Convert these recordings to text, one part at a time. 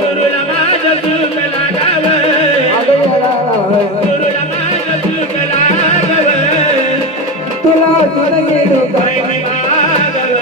गुरुला माझं सुख लागावं गुरुला माझं सुख लागावं तुला सुन गेलो काय मी मागावं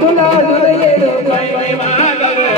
तुला सुन गेलो काय मी मागावं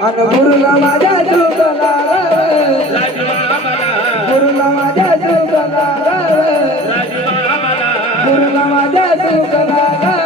अन गुरुला माझ्या सुख लागावं राजबाबाला गुरुला माझ्या सुख लागावं राजबाबाला गुरुला माझ्या सुख लागावं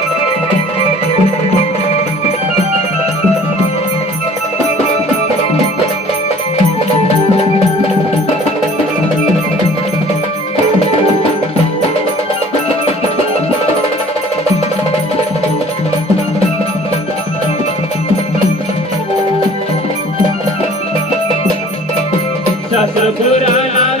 शास्त्र पुराणात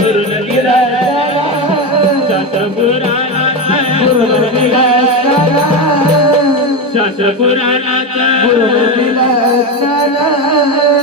गुरुन दिलं शास्त्र पुराणात गुरुला दिला शास्त्र पुराणात गुरुला दिला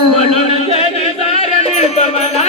म्हणून जगी सारं मिळतं मला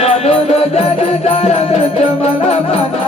म्हणून जगदार मिळतं मला माना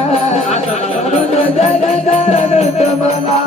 म्हणून जगदार मिळतं मला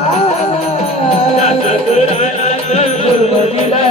शास्त्र पुराणात गुरुला दिला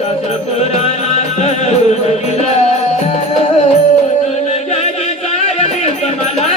शास्त्र पुराणात गुरुला दिला म्हणून जगी सारं मिळतं मला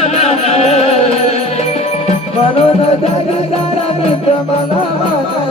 म्हणून जगदार मिळतं मला माना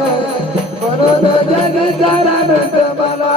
म्हणून जगदार मिळतं मला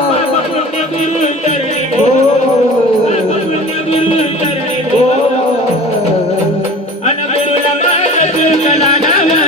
बाबा पुण्य गुरु चरणी बाबा पुण्य गुरु चरणी अन गुरुला माझं सुख लागावं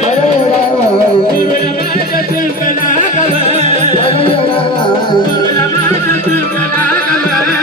गुरुला माझं सुख लागावं गुरुला माझं सुख लागावं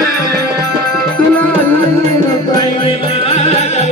तुला गेलो काय मी मागावं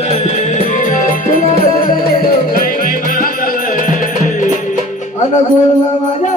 तुला गेलो काय मी मागावं अन गुरुला माझ्या